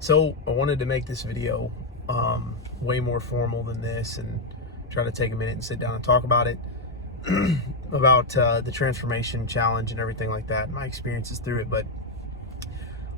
So I wanted to make this video way more formal than this and try to take a minute and sit down and talk about it, about the transformation challenge and everything like that, my experiences through it. But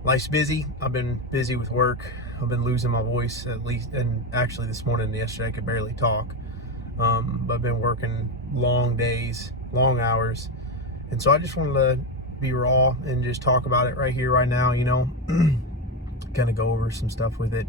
life's busy. I've been busy with work. I've been losing my voice at least, and actually this morning and yesterday I could barely talk. But I've been working long days, long hours. And so I just wanted to be raw and just talk about it right here, right now, kind of go over some stuff with it.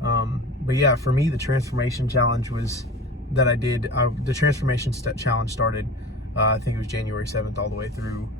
But yeah, for me, the transformation challenge was that I did. The transformation challenge started, I think it was January 7th all the way through,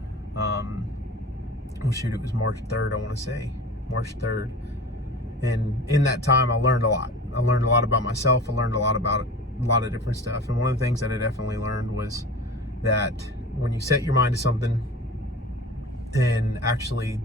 it was March 3rd, I want to say, March 3rd. And in that time, I learned a lot. I learned a lot about myself. I learned a lot about a lot of different stuff. And one of the things that I definitely learned was that when you set your mind to something and actually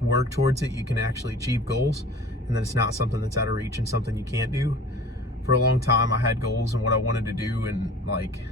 work towards it, you can actually achieve goals, and that it's not something that's out of reach and something you can't do. For a long time I had goals and what I wanted to do, and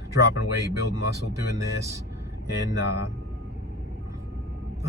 dropping weight, building muscle, doing this, and I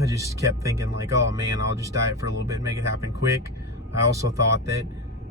just kept thinking oh man, I'll just diet for a little bit, make it happen quick. I also thought that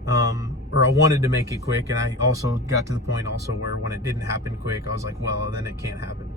or I wanted to make it quick, and I also got to the point also where when it didn't happen quick, I was like, well, then it can't happen.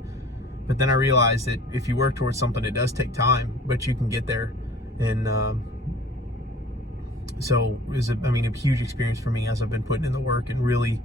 But then I realized that if you work towards something, it does take time, but you can get there. And so it was a huge experience for me as I've been putting in the work and really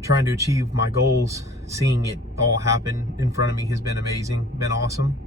trying to achieve my goals. Seeing it all happen in front of me has been amazing, been awesome.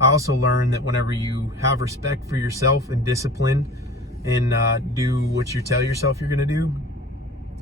I also learned that whenever you have respect for yourself and discipline and do what you tell yourself you're going to do,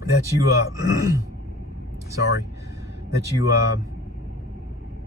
that you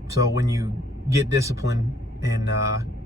so when you get disciplined and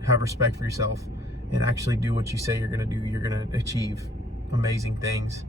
have respect for yourself and actually do what you say you're going to do, you're going to achieve amazing things.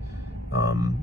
And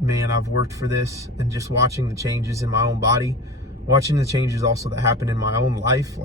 man, I've worked for this, and just watching the changes in my own body, watching the changes also that happen in my own life,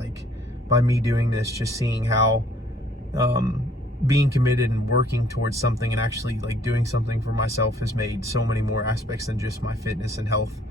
by me doing this, just seeing how being committed and working towards something and actually doing something for myself has made so many more aspects than just my fitness and health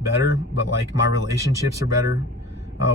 better. But my relationships are better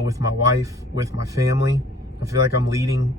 with my wife, with my family. I feel like I'm leading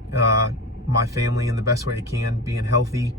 my family in the best way I can, being healthy,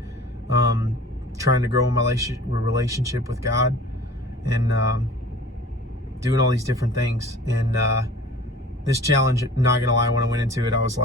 trying to grow in my relationship with God, and doing all these different things. And this challenge, not gonna lie, when I went into it, I was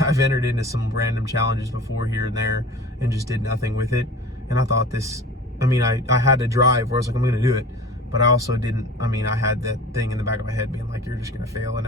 I've entered into some random challenges before here and there and just did nothing with it. And I thought I had a drive where I was I'm gonna do it, but I also didn't. I had that thing in the back of my head being you're just gonna fail. And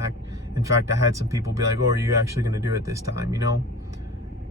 in fact, I had some people be oh, are you actually gonna do it this time?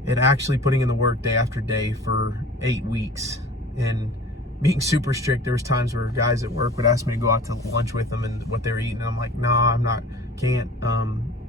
It actually putting in the work day after day for 8 weeks and being super strict. There was times where guys at work would ask me to go out to lunch with them and what they're eating, and I'm nah, I'm not, can't.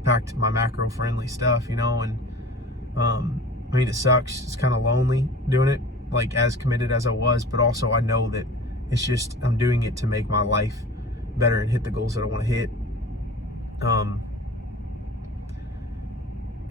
Packed my macro friendly stuff, and it sucks. It's kind of lonely doing it as committed as I was, but also I know that it's just I'm doing it to make my life better and hit the goals that I want to hit.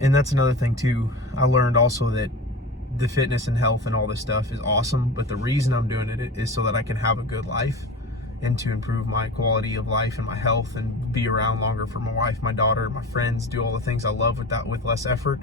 And that's another thing too. I learned also that the fitness and health and all this stuff is awesome, but the reason I'm doing it is so that I can have a good life and to improve my quality of life and my health and be around longer for my wife, my daughter, my friends, do all the things I love with less effort.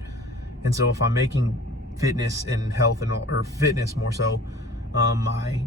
And so if I'm making fitness and health or fitness more so my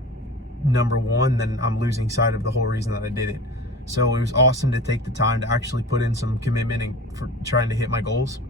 number one, then I'm losing sight of the whole reason that I did it. So it was awesome to take the time to actually put in some commitment and for trying to hit my goals,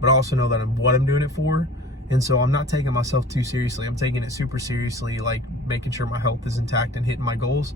but I also know that what I'm doing it for. And so I'm not taking myself too seriously. I'm taking it super seriously, making sure my health is intact and hitting my goals.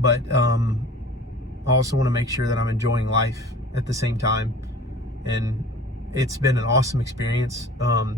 But I also want to make sure that I'm enjoying life at the same time. And it's been an awesome experience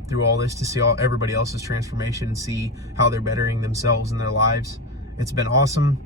through all this, to see everybody else's transformation and see how they're bettering themselves in their lives. It's been awesome.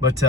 But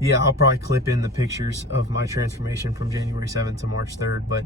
yeah, I'll probably clip in the pictures of my transformation from January 7th to March 3rd. But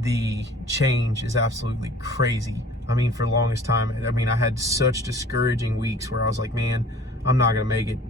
the change is absolutely crazy. For the longest time, I had such discouraging weeks where I was man, I'm not gonna make it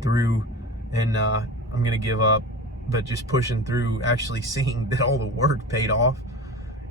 through, and I'm gonna give up. But just pushing through, actually seeing that all the work paid off.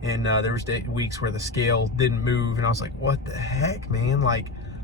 And there was weeks where the scale didn't move, and I was what the heck, man?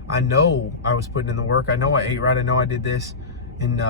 I know I was putting in the work, I know I ate right, I know I did this, and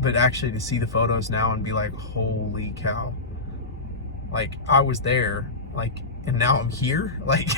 but actually to see the photos now and be holy cow, Like, I was there, like, and now I'm here. Like,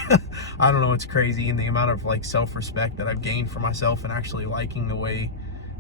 I don't know, it's crazy. And the amount of like self-respect that I've gained for myself and actually liking the way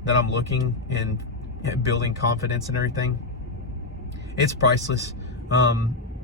that I'm looking and building confidence and everything, it's priceless.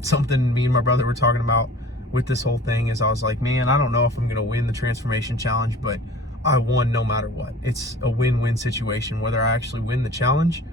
Something me and my brother were talking about with this whole thing is I was like, man, I don't know if I'm gonna win the transformation challenge, but I won no matter what. It's a win-win situation. Whether I actually win the challenge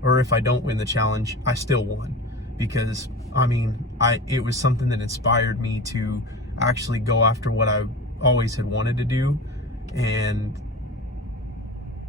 or if I don't win the challenge, I still won. Because I mean, it was something that inspired me to actually go after what I always had wanted to do, and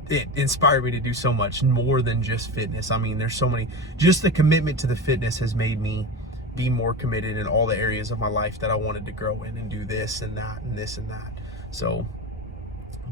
it inspired me to do so much more than just fitness. I mean, there's so many, just the commitment to the fitness has made me be more committed in all the areas of my life that I wanted to grow in and do this and that and this and that. So,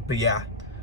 but yeah,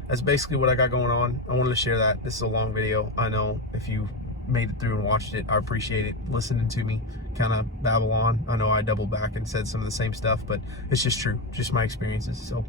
that's basically what I got going on. I wanted to share that. This is a long video. I know if you made it through and watched it, I appreciate it, listening to me kind of babble on. I know I doubled back and said some of the same stuff, but it's just true, just my experiences. So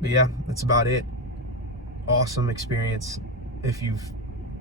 but yeah, that's about it. Awesome experience. If you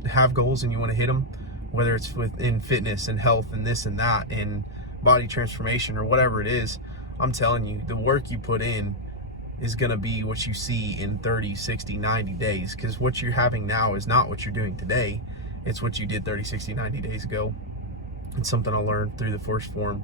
have goals and you want to hit them, whether it's within fitness and health and this and that and body transformation or whatever it is, I'm telling you, the work you put in is going to be what you see in 30, 60, 90 days. Because what you're having now is not what you're doing today. It's what you did 30, 60, 90 days ago. It's something I learned through the Phorm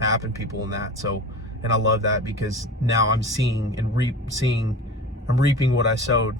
app and people in that. So, and I love that because now I'm seeing and I'm reaping what I sowed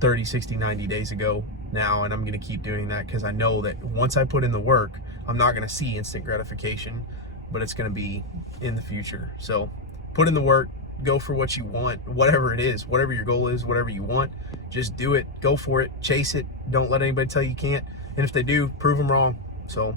30, 60, 90 days ago now, and I'm going to keep doing that because I know that once I put in the work, I'm not going to see instant gratification, but it's going to be in the future. So put in the work, go for what you want, whatever it is, whatever your goal is, whatever you want, just do it, go for it, chase it. Don't let anybody tell you can't. And if they do, prove them wrong. So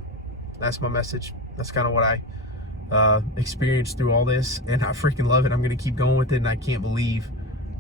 that's my message. That's kind of what I experienced through all this, and I freaking love it. I'm going to keep going with it, and I can't believe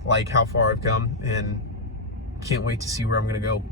like how far I've come, and can't wait to see where I'm going to go.